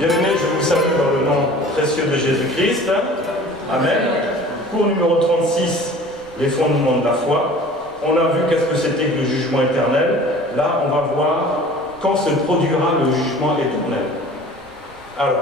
Bien-aimés, je vous salue dans le nom précieux de Jésus-Christ. Amen. Cours numéro 36, les fondements de la foi. On a vu qu'est-ce que c'était que le jugement éternel. Là, on va voir quand se produira le jugement éternel. Alors,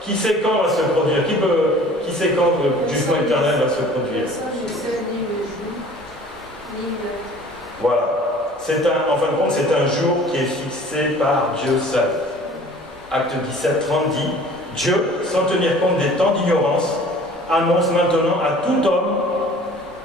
qui sait quand va se produire? Qui sait quand le jugement éternel va se produire? Voilà. En fin de compte, c'est un jour qui est fixé par Dieu seul. Acte 17, 30 dit, Dieu, sans tenir compte des temps d'ignorance, annonce maintenant à tout homme,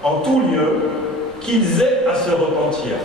en tout lieu, qu'ils aient à se repentir.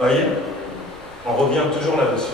Voyez? On revient toujours là-dessus.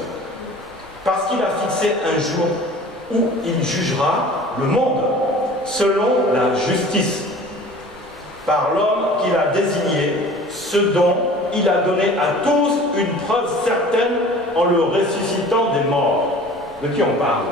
Parce qu'il a fixé un jour où il jugera le monde selon la justice, par l'homme qu'il a désigné, ce dont il a donné à tous une preuve certaine en le ressuscitant des morts. De qui on parle?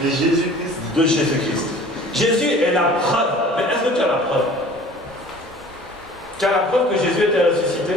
De Jésus-Christ. De Jésus-Christ. Jésus est la preuve. Mais est-ce que tu as la preuve? Tu as la preuve que Jésus était ressuscité?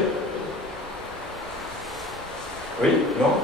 Oui? Non?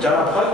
Tu as la preuve?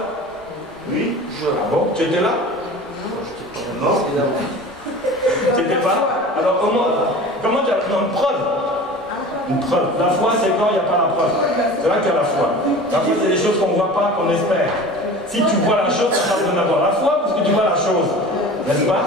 Oui. Ah bon? Tu étais là? Non. Tu n'étais pas là? Alors comment tu as pris une preuve? Une preuve. La foi, c'est quand il n'y a pas la preuve. C'est là qu'il y a la foi. La foi, c'est des choses qu'on ne voit pas, qu'on espère. Si tu vois la chose, ça va d'avoir la foi parce que tu vois la chose. N'est-ce pas?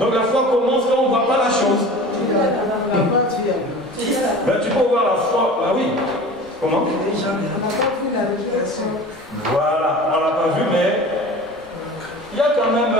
Donc la foi commence quand on ne voit pas la chose. Ben, tu peux voir la foi. Ah oui. Comment? Voilà. On ne l'a pas vu, mais il y a quand même.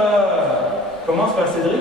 Comment, Frère Cédric?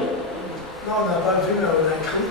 Non, on n'a pas vu, mais on a écrit.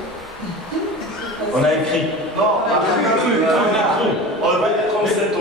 On a écrit. Non, on a cru. On a cru.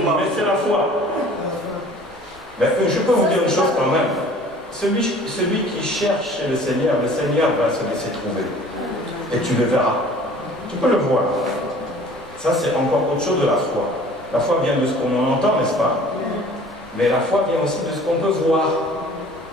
Mais c'est la foi. Mais je peux vous dire une chose quand même. Celui qui cherche chez le Seigneur va se laisser trouver. Et tu le verras. Tu peux le voir. Ça, c'est encore autre chose de la foi. La foi vient de ce qu'on entend, n'est-ce pas? Mais la foi vient aussi de ce qu'on peut voir.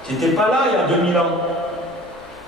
Tu n'étais pas là il y a 2000 ans.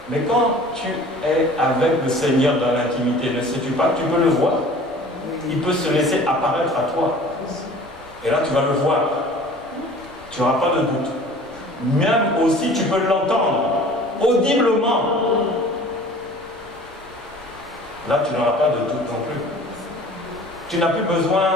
Mais quand tu es avec le Seigneur dans l'intimité, ne sais-tu pas, tu peux le voir. Il peut se laisser apparaître à toi. Et là, tu vas le voir. Tu n'auras pas de doute. Même aussi, tu peux l'entendre audiblement. Là, tu n'auras pas de doute non plus. Tu n'as plus besoin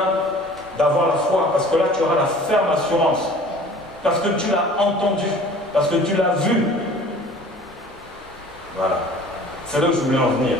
d'avoir la foi, parce que là, tu auras la ferme assurance. Parce que tu l'as entendu, parce que tu l'as vu. Voilà. C'est là où je voulais en venir.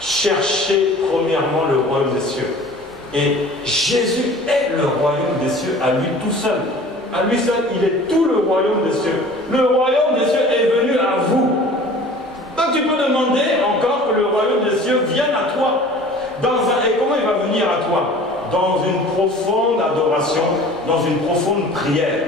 Cherchez premièrement le royaume des cieux. Et Jésus est le royaume des cieux à lui tout seul. À lui seul, il est tout le royaume des cieux. Le royaume des cieux est venu à vous. Donc tu peux demander encore que le royaume des cieux vienne à toi. Et comment il va venir à toi? Dans une profonde adoration, dans une profonde prière,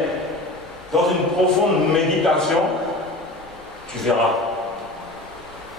dans une profonde méditation. Tu verras.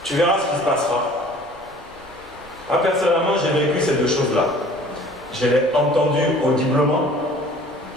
Tu verras ce qui se passera. Moi, personnellement, j'ai vécu ces deux choses-là. Je l'ai entendu audiblement.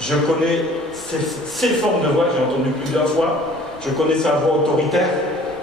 Je connais ses formes de voix, j'ai entendu plusieurs fois. Je connais sa voix autoritaire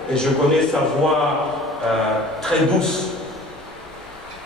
et je connais sa voix très douce.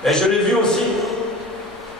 Et je l'ai vu aussi.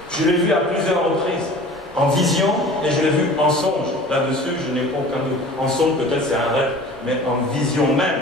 Je l'ai vu à plusieurs reprises. En vision et je l'ai vu en songe. Là-dessus, je n'ai aucun doute. En songe, peut-être c'est un rêve, mais en vision même.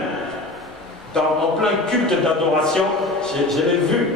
En plein culte d'adoration, je l'ai vu.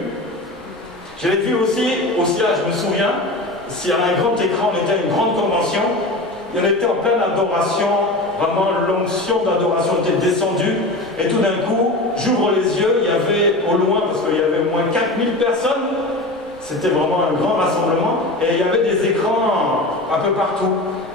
Je l'ai vu aussi là, je me souviens, s'il y a un grand écran, on était à une grande convention, et on était en pleine adoration, vraiment l'onction d'adoration était descendue, et tout d'un coup, j'ouvre les yeux, il y avait au loin, parce qu'il y avait au moins 4000 personnes, c'était vraiment un grand rassemblement, et il y avait des écrans un peu partout.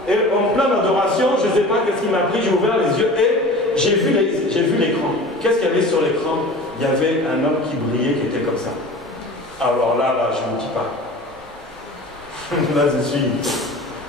Et en pleine adoration, je ne sais pas qu'est-ce qui m'a pris, j'ai ouvert les yeux, et j'ai vu l'écran. Qu'est-ce qu'il y avait sur l'écran? Il y avait un homme qui brillait, qui était comme ça. Alors là, je ne me dis pas. Là, je suis...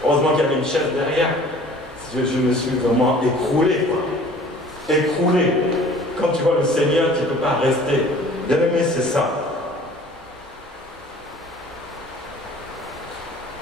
Heureusement qu'il y avait une chaise derrière. Je me suis vraiment écroulé, quoi. Écroulé. Quand tu vois le Seigneur, tu ne peux pas rester. Bien aimé, c'est ça.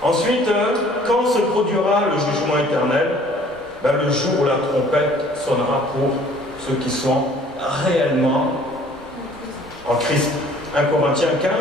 Ensuite, quand se produira le jugement éternel? Le jour où la trompette sonnera pour ceux qui sont réellement en Christ. 1 Corinthiens 15.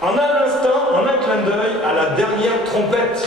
En un instant, en un clin d'œil, à la dernière trompette,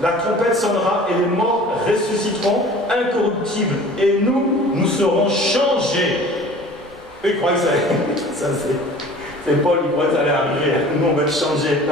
La trompette sonnera et les morts ressusciteront incorruptibles. Et nous serons changés. Eux, ils croient que ça c'est Paul, il croit que ça allait arriver. Nous, on va être changés.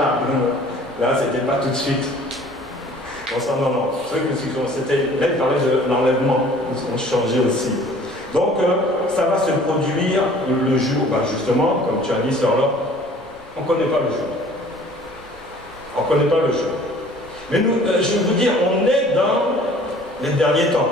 Là, c'était pas tout de suite. Non. Là, il parlait de l'enlèvement. Nous serons changés aussi. Donc, ça va se produire le jour, justement, comme tu as dit, Sœur Laure, on ne connaît pas le jour. On ne connaît pas le jour. Mais nous, je vais vous dire, on est dans les derniers temps.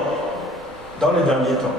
Dans les derniers temps.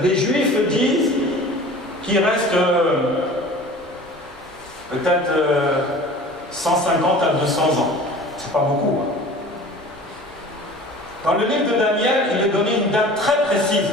Les Juifs disent qu'il reste peut-être 150 à 200 ans. C'est pas beaucoup. Hein. Dans le livre de Daniel, il est donné une date très précise.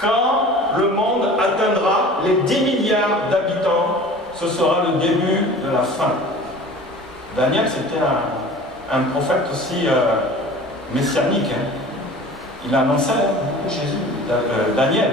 Quand le monde atteindra les 10 milliards d'habitants, ce sera le début de la fin. Daniel, c'était un prophète aussi messianique. Hein. Il annonçait beaucoup Jésus. Daniel,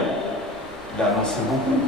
il a annoncé beaucoup.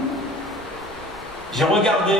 J'ai regardé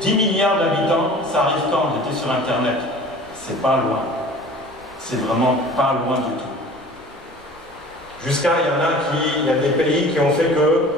10 milliards d'habitants, ça arrive quand? J'étais sur Internet. C'est pas loin. C'est vraiment pas loin du tout. Jusqu'à, il y a des pays qui ont fait que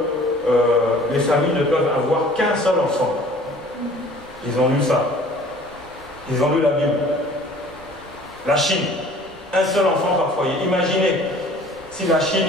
les familles ne peuvent avoir qu'un seul enfant. Ils ont lu ça. Ils ont lu la Bible. La Chine, un seul enfant par foyer. Imaginez si la Chine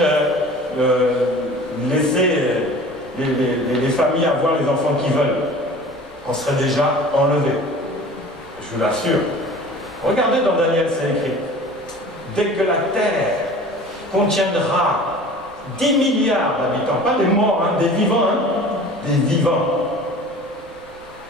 laissait les familles avoir les enfants qu'ils veulent. On serait déjà enlevé. Je vous l'assure. Regardez dans Daniel, c'est écrit. Dès que la terre contiendra 10 milliards d'habitants, pas des morts, hein, des vivants, des vivants,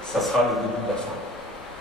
ça sera le début de la fin.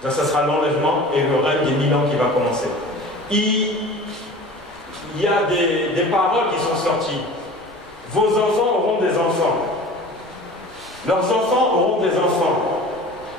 Donc ça sera l'enlèvement et le règne des 1000 ans qui va commencer. Il y a des paroles qui sont sorties. Vos enfants auront des enfants. Leurs enfants auront des enfants.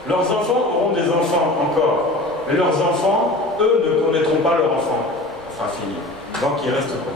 Leurs enfants auront des enfants encore. Mais leurs enfants, eux, ne connaîtront pas leurs enfants. Enfin, fini. Donc, il reste quoi?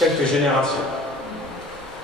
Quelques générations.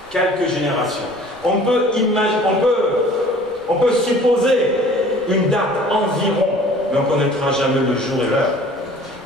Quelques générations. On peut supposer une date environ, mais on ne connaîtra jamais le jour et l'heure.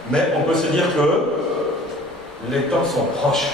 Mais on peut se dire que les temps sont proches.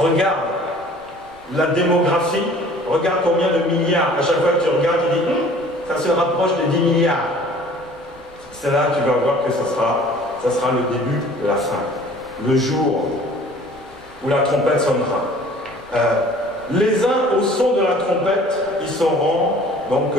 Regarde la démographie, regarde combien de milliards. À chaque fois que tu regardes, tu dis, ça se rapproche des 10 milliards. C'est là que tu vas voir que ça sera le début de la fin. Le jour où la trompette sonnera. Les uns, au son de la trompette, ils seront donc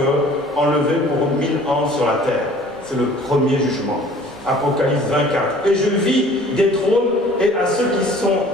enlevés pour 1000 ans sur la terre. C'est le premier jugement. Apocalypse 24. Et je vis des trônes, et à ceux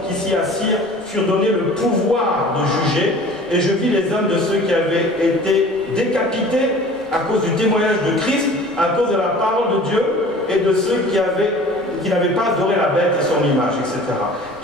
qui s'y assirent furent donnés le pouvoir de juger. Et je vis les âmes de ceux qui avaient été décapités à cause du témoignage de Christ, à cause de la parole de Dieu, et de ceux qui n'avaient pas adoré la bête et son image, etc.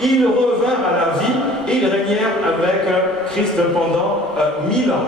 Ils revinrent à la vie et ils régnèrent avec Christ pendant 1000 ans.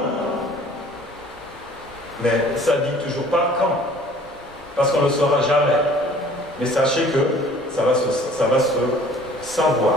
Mais ça ne dit toujours pas quand, parce qu'on ne le saura jamais. Mais sachez que ça va se savoir.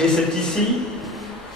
Et c'est ici,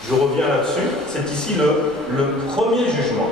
je reviens là-dessus, c'est ici le premier jugement.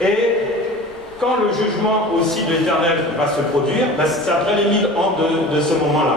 Et quand le jugement aussi de l'Éternel va se produire, c'est après les 1000 ans de ce moment-là.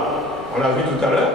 On l'a vu tout à l'heure,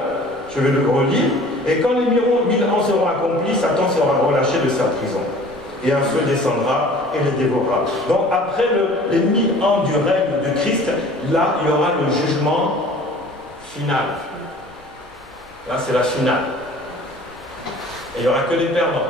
je vais le relire. Et quand les 1000 ans seront accomplis, Satan sera relâché de sa prison. Et un feu descendra et les dévorera. Donc après les 1000 ans du règne de Christ, là il y aura le jugement final. Là c'est la finale. Et il n'y aura que les perdants.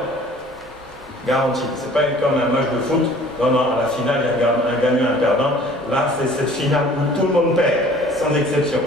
Garanti. Ce n'est pas comme un match de foot. Non, à la finale, il y a un gagnant et un perdant. Là, c'est cette finale où tout le monde perd, sans exception.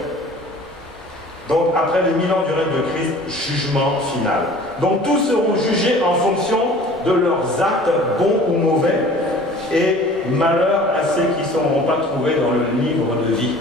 Donc, après les 1000 ans du règne de Christ, jugement final. Donc, tous seront jugés en fonction de leurs actes, bons ou mauvais, et malheur à ceux qui ne seront pas trouvés dans le livre de vie.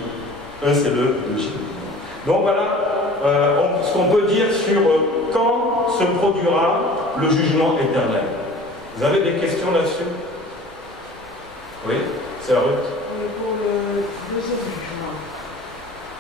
Eux, c'est le jugement. Donc, voilà ce qu'on peut dire sur quand se produira le jugement éternel. Vous avez des questions là-dessus? Oui, c'est Ruth. Pour le deuxième jugement,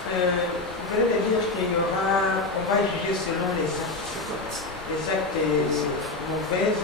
vous allez me dire on va juger selon les actes mauvaises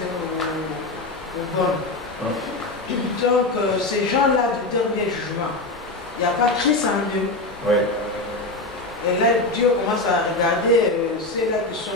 ou bonnes. Donc, ces gens-là du dernier jugement, il n'y a pas Christ en eux. Oui. Et là, Dieu commence à regarder ceux-là qui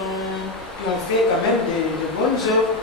ont fait quand même de bonnes œuvres.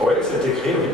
Oui, c'est écrit, oui.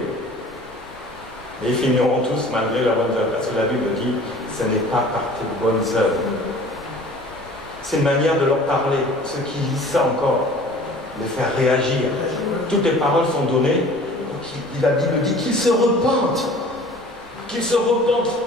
Mais ils finiront tous malgré la bonne œuvre. Parce que la Bible dit, ce n'est pas par tes bonnes œuvres. C'est une manière de leur parler. Ceux qui lisent ça encore, les faire réagir. Toutes les paroles sont données. La Bible dit qu'ils se repentent. Qu'ils se repentent.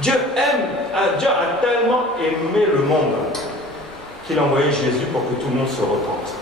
Dieu a tellement aimé le monde qu'il a envoyé Jésus pour que tout le monde se repente.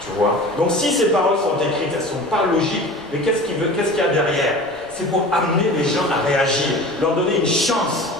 Tu vois? Donc si ces paroles sont écrites, elles ne sont pas logiques, mais qu'est-ce qu'il y a derrière? C'est pour amener les gens à réagir, leur donner une chance,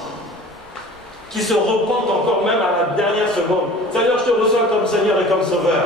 qu'ils se repentent encore même à la dernière seconde. Seigneur, je te reçois comme Seigneur et comme Sauveur.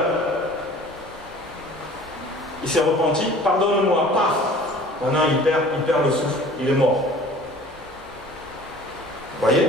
Il s'est repenti, pardonne-moi, paf. Maintenant il perd le souffle, il est mort. Vous voyez?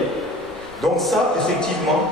Donc ça, effectivement,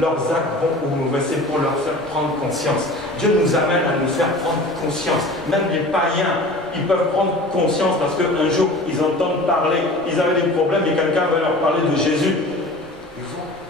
leurs actes bons ou mauvais, c'est pour leur faire prendre conscience. Dieu nous amène à nous faire prendre conscience. Même les païens, ils peuvent prendre conscience parce qu'un jour, ils entendent parler, ils avaient des problèmes et quelqu'un va leur parler de Jésus.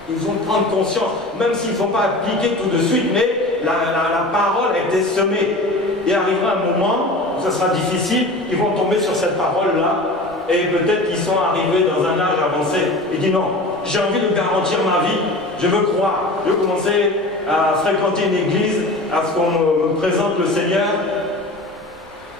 Ils vont prendre conscience, même s'ils ne sont pas appliqués tout de suite, mais la parole a été semée. Et arrivera un moment où ça sera difficile, ils vont tomber sur cette parole-là. Et peut-être qu'ils sont arrivés dans un âge avancé et disent non, j'ai envie de garantir ma vie, je veux croire, je veux commencer à fréquenter une église, à ce qu'on me présente le Seigneur.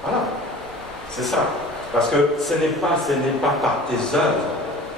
Voilà, c'est ça. Parce que ce n'est pas par tes œuvres,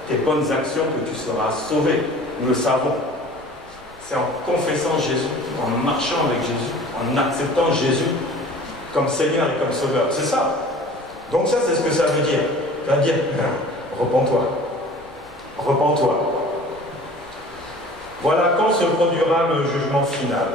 tes bonnes actions que tu seras sauvé. Nous le savons. C'est en confessant Jésus, en marchant avec Jésus, en acceptant Jésus comme Seigneur et comme Sauveur. C'est ça. Donc ça, c'est ce que ça veut dire. Ça veut dire, repens-toi. Repens-toi. Voilà quand se produira le jugement final,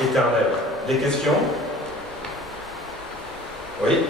éternel. Des questions? Oui?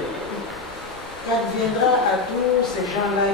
Quand viendra à tous ces gens-là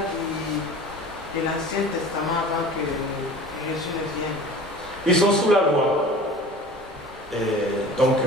de l'Ancien Testament avant que Jésus ne vienne? Ils sont sous la loi. Et donc,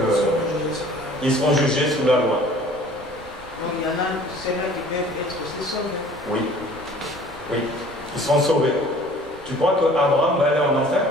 ils seront jugés sous la loi. Donc il y en a ceux-là qui peuvent être aussi sauvés. Oui. Oui. Ils seront sauvés. Tu crois qu'Abraham va aller en enfer?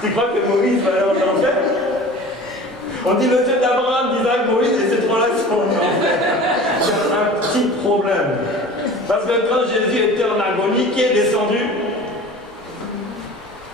Tu crois que Moïse va aller en enfer? On dit le Dieu d'Abraham, d'Isaac, Moïse, et ces trois-là sont en enfer. Il y a un petit problème. Parce que quand Jésus était en agonie, qui est descendu?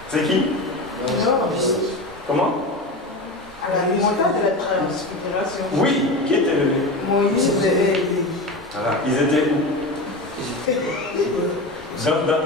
C'est qui? Comment? À la montagne de la transfiguration. Oui, qui était levé? Moïse et Élie. Voilà. Ils étaient où?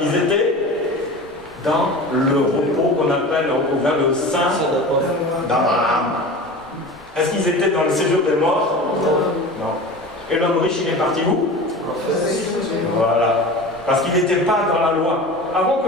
Ils étaient dans le repos qu'on appelle le repos vers le sein d'Abraham. Est-ce qu'ils étaient dans le séjour des morts? Non. Et l'homme riche, il est parti où? Voilà. Parce qu'il n'était pas dans la loi. Avant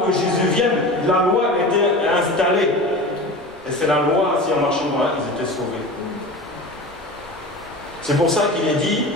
que Jésus vienne, la loi était installée. Et c'est la loi, si en marchant dans là, ils étaient sauvés. C'est pour ça qu'il est dit,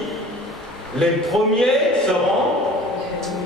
les premiers seront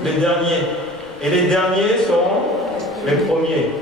les derniers. Et les derniers seront les premiers.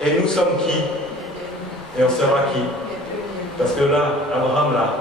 Et nous sommes qui? Et on sera qui? Parce que là, Abraham, là,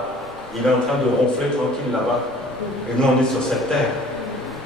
il est en train de ronfler tranquille là-bas. Et nous, on est sur cette terre.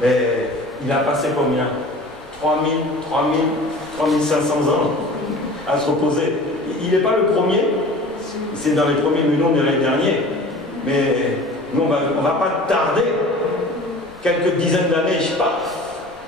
Mais il a passé combien? 3500 ans à se reposer. Il n'est pas le premier. C'est dans les premiers, mais nous, on est les derniers. Mais nous, on ne va pas tarder. Quelques dizaines d'années, je sais pas.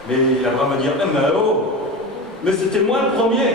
Mais Abraham va dire, mais c'était moi le premier.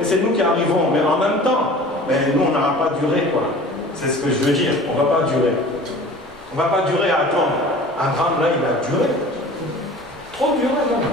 Et c'est nous qui arrivons. Mais en même temps, mais nous, on n'aura pas duré, quoi. C'est ce que je veux dire. On ne va pas durer. On ne va pas durer à attendre. Abraham, là, il a duré. Trop duré, même.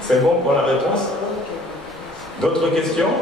C'est bon pour la réponse? D'autres questions?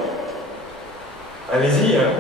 Allez-y. Hein.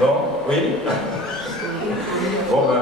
Non? Oui? Bon, ben,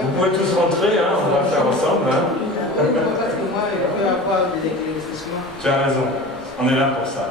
vous pouvez tous rentrer, hein, on va faire ensemble. Hein. Parce que moi, il peut y avoir des éclaircissements. Tu as raison, on est là pour ça.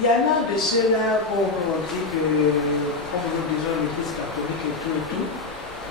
Il y en a de ceux-là, pour montrer que, comme nous disons, l'Église catholique et tout,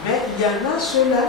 mais il y en a ceux-là,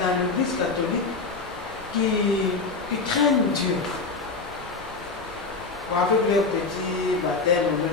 dans l'Église catholique, qui craignent Dieu. Avec leur petit baptême au nom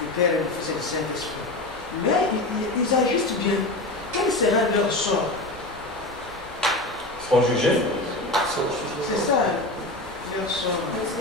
du Père et du Fils et du Saint-Esprit. mais ils agissent bien. Quel sera leur sort? Ils seront jugés. C'est ça, leur sort.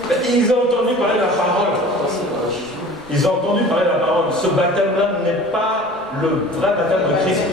Mais ils ont entendu parler de la parole. Ils ont entendu parler de la parole. Ce baptême-là n'est pas le vrai baptême de Christ.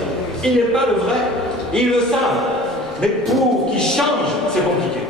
Il n'est pas le vrai. Ils le savent. Mais pour qu'ils changent, c'est compliqué.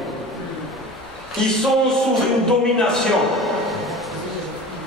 Ils sont sous une domination.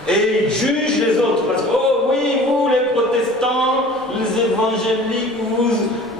Et ils jugent les autres. Parce que, oh oui, vous les protestants, les évangéliques,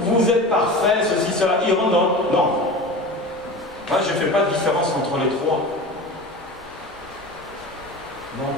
vous êtes parfaits, ceci, cela. Ils rentrent dans... Non. Moi, je ne fais pas de différence entre les trois. Non.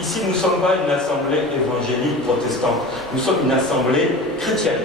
Ici, nous ne sommes pas une assemblée évangélique protestante. Nous sommes une assemblée chrétienne.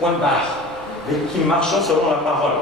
Point barre. Mais qui marchons selon la parole.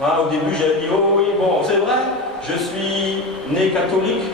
Voilà, au début, j'ai dit, oh oui, bon, c'est vrai, je suis né catholique.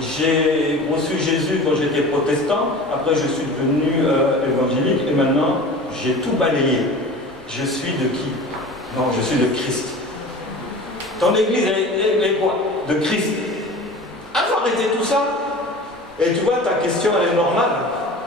J'ai reçu Jésus quand j'étais protestant. Après, je suis devenu évangélique. Et maintenant, j'ai tout balayé. Je suis de qui? Non, je suis de Christ. Ton église, elle est quoi? De Christ. Ah, faut arrêter tout ça. Et tu vois, ta question, elle est normale.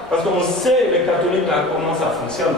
Parce qu'on sait, les catholiques, là, comment ça fonctionne.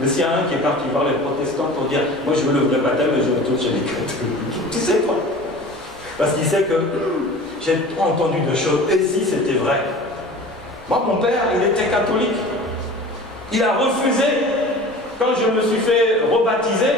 Mais s'il y a un qui est parti voir les protestants pour dire, moi, je veux le vrai baptême, mais je retourne chez les catholiques. Tu sais quoi? Parce qu'il sait que j'ai trop entendu de choses. Et si c'était vrai? Moi, mon père, il était catholique. Il a refusé. Quand je me suis fait rebaptiser,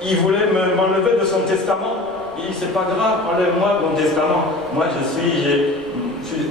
il voulait m'enlever de son testament. Il dit, c'est pas grave, enlève-moi mon testament. Moi, je suis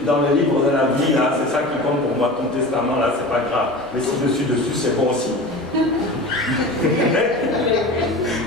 dans le livre de la vie, là, c'est ça qui compte pour moi, ton testament, là, c'est pas grave. Mais si je suis dessus, c'est bon aussi.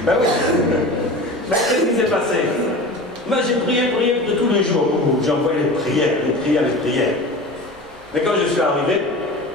Ben oui. Mais qu'est-ce qui s'est passé? Moi, j'ai prié tous les jours. J'envoyais les prières. Mais quand je suis arrivé,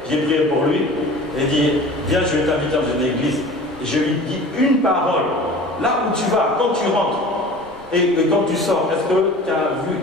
j'ai prié pour lui et dit, viens, je vais t'inviter dans une église. Et je lui dis une parole. Là où tu vas, quand tu rentres, et quand tu sors, est-ce que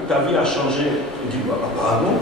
ta vie a changé? Il dit, ah non.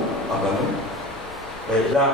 Et là,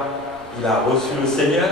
il a reçu le Seigneur,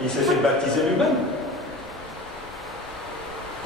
et il s'est fait baptiser lui-même.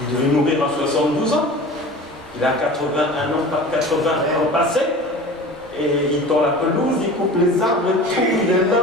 Il devait mourir à 72 ans. Il a 80 ans passés. Et il tord la pelouse, il coupe les arbres et tout, il est là.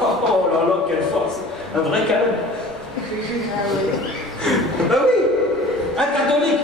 Oh là là, quelle force. Un vrai calme. Ben oui, un catholique.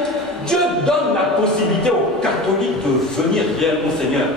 Dieu donne la possibilité aux catholiques de venir réellement au Seigneur.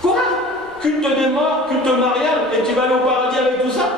Quoi? Culte des morts, culte marial, et tu vas aller au paradis avec tout ça?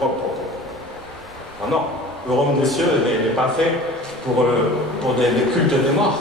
Ah non, le royaume des cieux n'est pas fait pour des cultes des morts.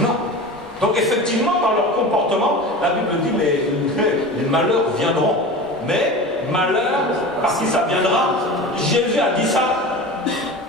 Non. Donc effectivement, par leur comportement, la Bible dit les malheurs viendront. Mais malheur, parce que ça viendra, Jésus a dit ça.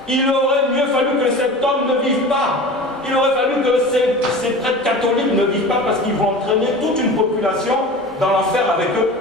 Il aurait mieux fallu que cet homme ne vive pas. Il aurait fallu que ces prêtres catholiques ne vivent pas parce qu'ils vont entraîner toute une population dans l'enfer avec eux.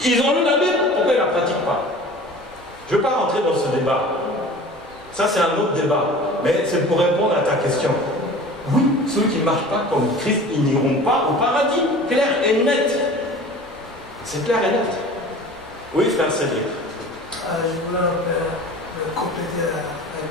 Ils ont lu la Bible, pourquoi ils ne la pratiquent pas? Je ne veux pas rentrer dans ce débat. Ça, c'est un autre débat. Mais c'est pour répondre à ta question. Oui, ceux qui ne marchent pas comme Christ, ils n'iront pas au paradis. Clair et net. C'est clair et net. Oui, frère Cédric. Je voulais compléter la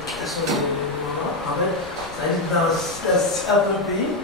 question de maman. En fait, c'est-à-dire dans certains pays,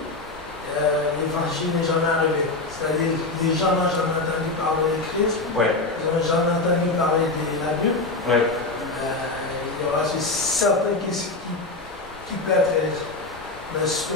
l'évangile n'est jamais arrivé. C'est-à-dire les gens n'ont jamais entendu parler de Christ. Ouais. Ils n'ont jamais entendu parler de la Bible. Ouais. Il y aura certains qui peuvent être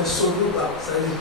sauvés par. C'est-à-dire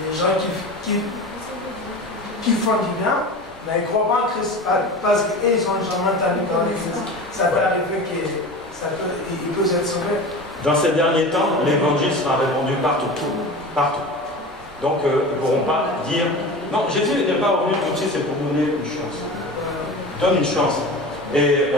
les gens qui font du bien. Mais ils ne croient pas en Christ parce qu'ils n'ont jamais entendu parler de Christ. Ça peut arriver qu'ils peuvent être sauvés. Dans ces derniers temps, l'évangile sera répandu partout. Partout. Donc, ils ne pourront pas dire non, Jésus n'est pas revenu tout de suite, c'est pour donner une chance. Donne une chance. Et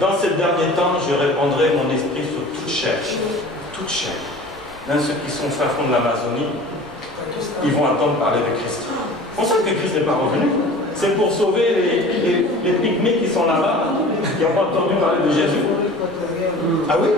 dans ces derniers temps, je répandrai mon esprit sur toute chair. Toute chair. Même ceux qui sont fin fond de l'Amazonie, ils vont entendre parler de Christ. C'est pour ça que Christ n'est pas revenu. C'est pour sauver les pygmées qui sont là-bas, qui n'ont pas entendu parler de Jésus. Ah oui?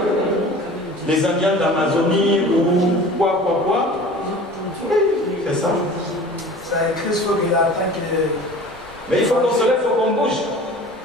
Les Indiens d'Amazonie ou quoi? C'est ça. Christ, faut qu'il attende que... Mais il faut qu'on se lève, il faut qu'on bouge.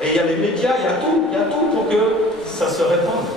Et il y a les médias, il y a tout pour que ça se répande.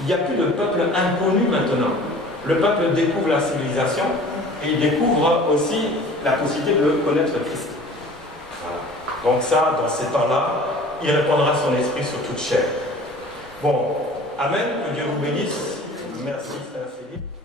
Il n'y a plus de peuple inconnu maintenant. Le peuple découvre la civilisation et il découvre aussi la possibilité de connaître Christ. Donc ça, dans ces temps-là, il répandra son esprit sur toute chair. Bon, amen, que Dieu vous bénisse. Merci, Frère Philippe.